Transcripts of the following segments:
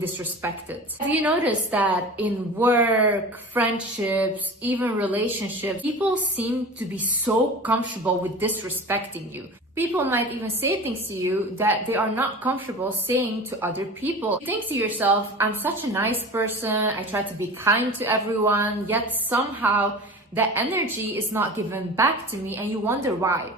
being disrespected. Have you noticed that in work, friendships, even relationships, people seem to be so comfortable with disrespecting you? People might even say things to you that they are not comfortable saying to other people. You think to yourself, I'm such a nice person, I try to be kind to everyone, yet somehow that energy is not given back to me, and you wonder why.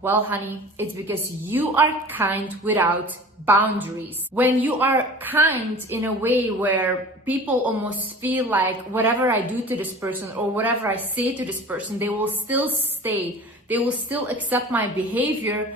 Well, honey, it's because you are kind without boundaries. When you are kind in a way where people almost feel like whatever I do to this person or whatever I say to this person, they will still stay. They will still accept my behavior.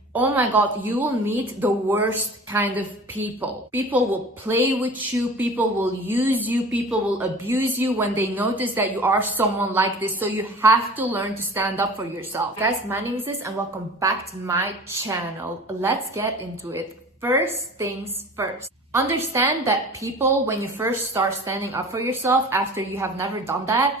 Oh my God, you will meet the worst kind of people. People will play with you, people will use you, people will abuse you when they notice that you are someone like this. So you have to learn to stand up for yourself. Guys, my name is Liz and welcome back to my channel. Let's get into it. First things first. Understand that people, when you first start standing up for yourself after you have never done that,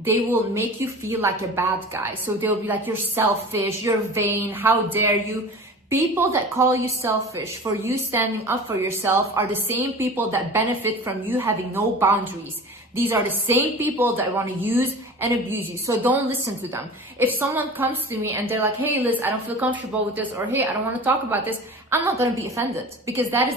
they will make you feel like a bad guy. So they'll be like, you're selfish, you're vain, how dare you? People that call you selfish for you standing up for yourself are the same people that benefit from you having no boundaries. These are the same people that want to use and abuse you. So don't listen to them. If someone comes to me and they're like, hey Liz, I don't feel comfortable with this, or hey, I don't want to talk about this, I'm not going to be offended because that is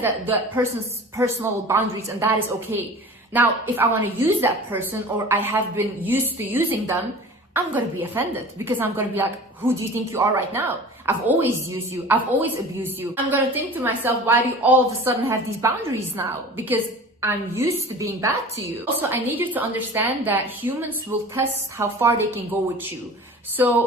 that person's personal boundaries and that is okay. Now, if I want to use that person or I have been used to using them, I'm going to be offended because I'm going to be like, who do you think you are right now? I've always used you. I've always abused you. I'm going to think to myself, why do you all of a sudden have these boundaries now? Because I'm used to being bad to you. Also, I need you to understand that humans will test how far they can go with you. So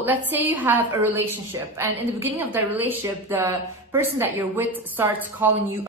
let's say you have a relationship and in the beginning of that relationship, the person that you're with starts calling you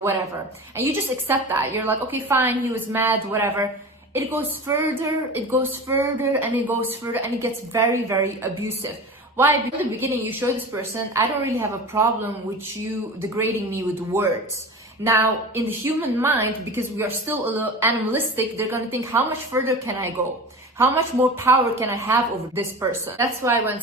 whatever. And you just accept that. You're like, okay, fine, he was mad, whatever. It goes further, it goes further, and it goes further, and it gets very, very abusive. Why? Because in the beginning, you show this person, I don't really have a problem with you degrading me with words. Now, in the human mind, because we are still a little animalistic, they're going to think, how much further can I go? How much more power can I have over this person? That's why when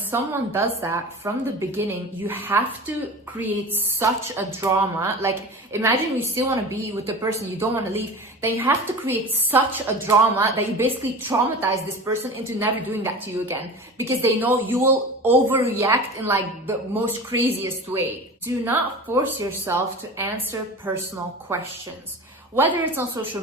someone does that from the beginning, you have to create such a drama. Like, imagine you still want to be with the person, you don't want to leave. Then you have to create such a drama that you basically traumatize this person into never doing that to you again. Because they know you will overreact in like the most craziest way. Do not force yourself to answer personal questions. Whether it's on social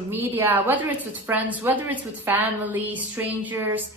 media, whether it's with friends, whether it's with family, strangers,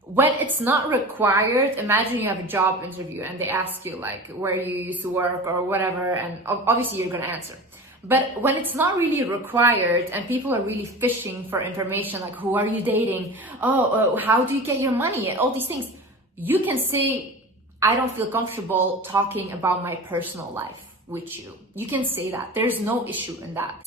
when it's not required. Imagine you have a job interview and they ask you like where you used to work or whatever, and obviously you're gonna answer. But when it's not really required and people are really fishing for information, like who are you dating? How do you get your money? And all these things, you can say, I don't feel comfortable talking about my personal life with you. You can say that. There's no issue in that.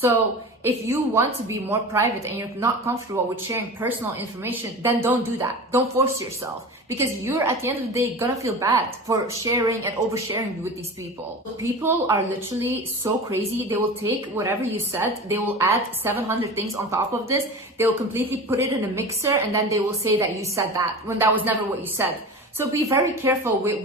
So if you want to be more private and you're not comfortable with sharing personal information, then don't do that. Don't force yourself, because you're at the end of the day gonna feel bad for sharing and oversharing with these people. People are literally so crazy. They will take whatever you said, they will add 700 things on top of this, they will completely put it in a mixer, and then they will say that you said that when that was never what you said. So be very careful with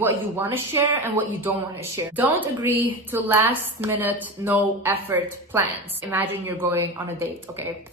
what you want to share and what you don't want to share. Don't agree to last minute, no effort plans. Imagine you're going on a date, okay?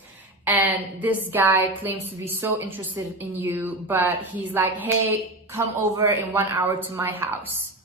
And this guy claims to be so interested in you, but he's like, hey, come over in 1 hour to my house.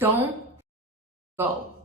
Don't go.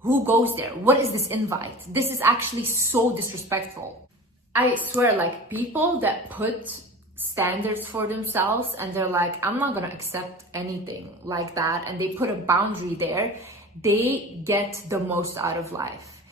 Who goes there? What is this invite? This is actually so disrespectful. I swear, like, people that put standards for themselves and they're like, I'm not gonna accept anything like that, and they put a boundary there, they get the most out of life.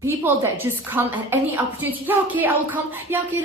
People that just come at any opportunity, yeah, okay, I will come, yeah, okay,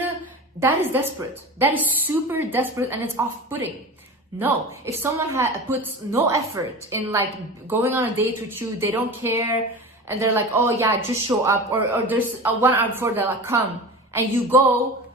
that is desperate. That is super desperate, and it's off-putting. No, if someone puts no effort in like going on a date with you, they don't care, and they're like, oh yeah, just show up, or there's a 1 hour before they're like, come, and you go.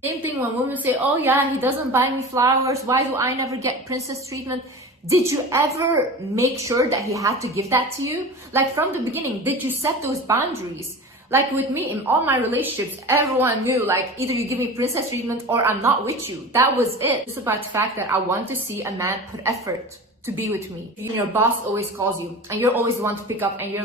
Same thing when women say, oh yeah, he doesn't buy me flowers, why do I never get princess treatment? Did you ever make sure that he had to give that to you? Like from the beginning, did you set those boundaries? Like with me, in all my relationships, everyone knew, like, either you give me princess treatment or I'm not with you. That was it. It's about the fact that I want to see a man put effort to be with me. Your boss always calls you and you're always the one to pick up, and you're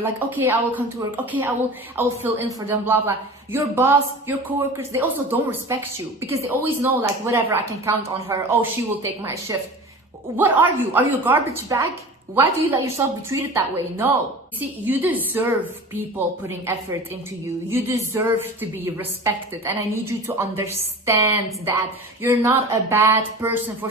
like, okay, I will come to work. Okay, I will fill in for them, blah, blah. Your boss, your coworkers, they also don't respect you because they always know, like, whatever, I can count on her. Oh, she will take my shift. What are you? Are you a garbage bag? Why do you let yourself be treated that way? No. See, you deserve people putting effort into you. You deserve to be respected. And I need you to understand that you're not a bad person for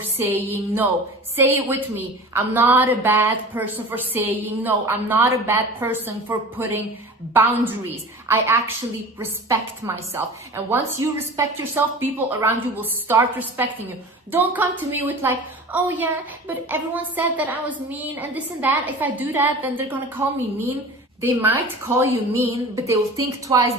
saying no. Say it with me. I'm not a bad person for saying no. I'm not a bad person for putting boundaries. I actually respect myself. And once you respect yourself, people around you will start respecting you. Don't come to me with like, oh yeah, but everyone said that I was mean and this and that. If I do that, then they're gonna call me mean. They might call you mean, but they will think twice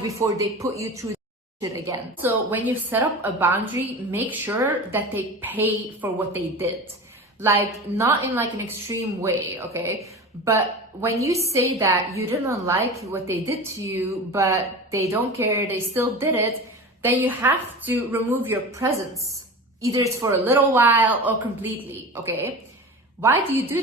before they put you through shit again. So when you set up a boundary, make sure that they pay for what they did. Like, not in like an extreme way, okay? But when you say that you didn't like what they did to you, but they don't care, they still did it, then you have to remove your presence. Either it's for a little while or completely, okay? Why do you do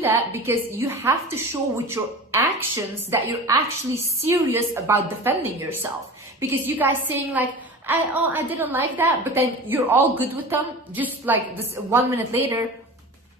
that? Because you have to show with your actions that you're actually serious about defending yourself. Because you guys saying like, I didn't like that, but then you're all good with them, just like this 1 minute later,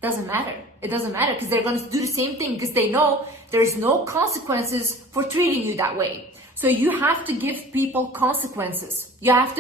doesn't matter. It doesn't matter because they're going to do the same thing because they know there's no consequences for treating you that way. So you have to give people consequences. They have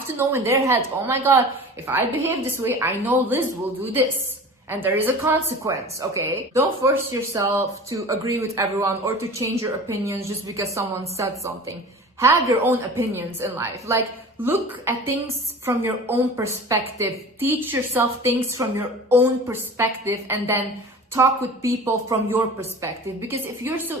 to know in their head, oh my God, if I behave this way, I know Liz will do this. And there is a consequence, okay? Don't force yourself to agree with everyone or to change your opinions just because someone said something. Have your own opinions in life. Like, look at things from your own perspective. Teach yourself things from your own perspective and then talk with people from your perspective. Because if you're so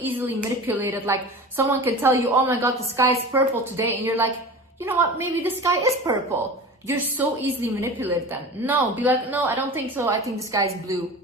easily manipulated, like someone can tell you, oh my God, the sky is purple today. And you're like, you know what? Maybe the sky is purple. You're so easily manipulated then. No, be like, no, I don't think so. I think the sky is blue.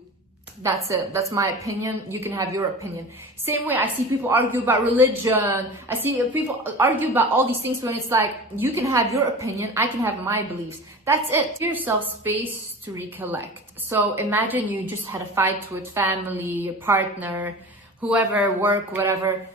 That's it. That's my opinion. You can have your opinion. Same way I see people argue about religion. I see people argue about all these things when it's like, you can have your opinion, I can have my beliefs. That's it. Give yourself space to recollect. So imagine you just had a fight with family, your partner, whoever, work, whatever.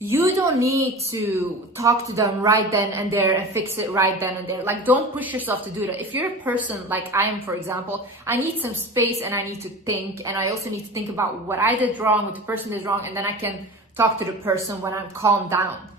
You don't need to talk to them right then and there and fix it right then and there. Like, don't push yourself to do that. If you're a person like I am, for example, I need some space and I need to think. And I also need to think about what I did wrong, what the person did wrong. And then I can talk to the person when I'm calmed down.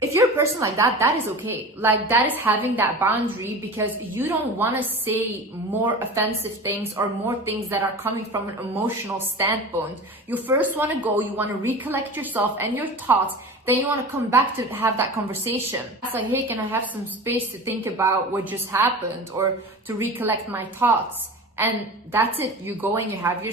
If you're a person like that, that is okay. Like, that is having that boundary because you don't want to say more offensive things or more things that are coming from an emotional standpoint. You first want to go, you want to recollect yourself and your thoughts, then you want to come back to have that conversation. It's like, hey, can I have some space to think about what just happened or to recollect my thoughts? And that's it. You go and you have your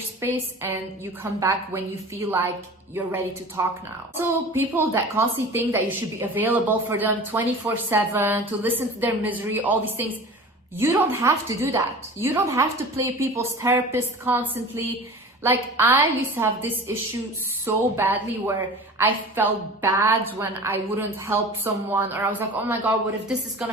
space and you come back when you feel like you're ready to talk now. So people that constantly think that you should be available for them 24/7, to listen to their misery, all these things, you don't have to do that. You don't have to play people's therapist constantly. Like, I used to have this issue so badly where I felt bad when I wouldn't help someone, or I was like, oh my God, what if this is gonna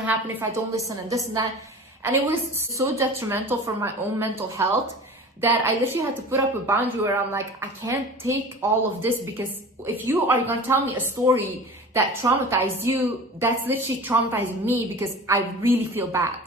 happen if I don't listen and this and that. And it was so detrimental for my own mental health that I literally had to put up a boundary where I'm like, I can't take all of this, because if you are gonna tell me a story that traumatized you, that's literally traumatizing me because I really feel bad.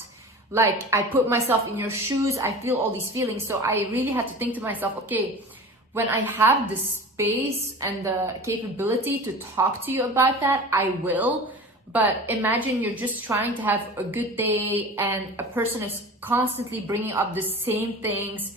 Like, I put myself in your shoes, I feel all these feelings. So I really had to think to myself, okay, when I have the space and the capability to talk to you about that, I will. But imagine you're just trying to have a good day and a person is constantly bringing up the same things.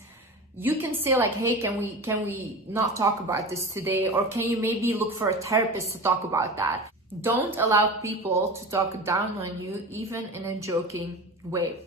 You can say like, hey, can we not talk about this today? Or can you maybe look for a therapist to talk about that? Don't allow people to talk down on you, even in a joking way.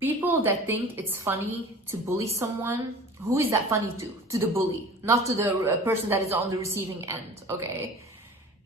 People that think it's funny to bully someone, who is that funny to? To the bully, not to the person that is on the receiving end, okay?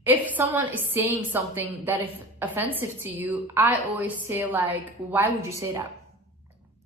If someone is saying something that is offensive to you, I always say like, why would you say that?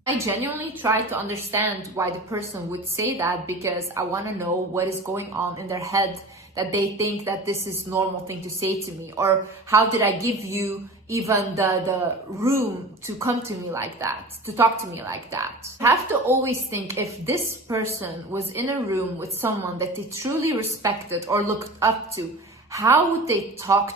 I genuinely try to understand why the person would say that, because I want to know what is going on in their head that they think that this is normal thing to say to me? Or how did I give you even the room to come to me like that, to talk to me like that? You have to always think, if this person was in a room with someone that they truly respected or looked up to, how would they talk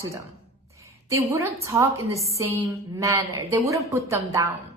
to them? They wouldn't talk in the same manner. They wouldn't put them down.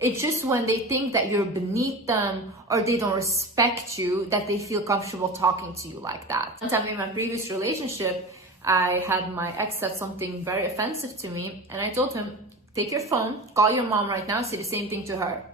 It's just when they think that you're beneath them or they don't respect you that they feel comfortable talking to you like that. One time in my previous relationship, I had my ex said something very offensive to me, and I told him, take your phone, call your mom right now, say the same thing to her.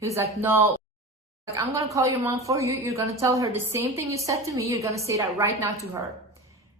He was like, no, I'm gonna call your mom for you. You're gonna tell her the same thing you said to me. You're gonna say that right now to her.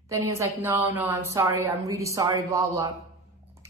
Then he was like, no, I'm sorry. I'm really sorry, blah, blah.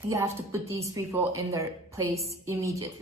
You have to put these people in their place immediately.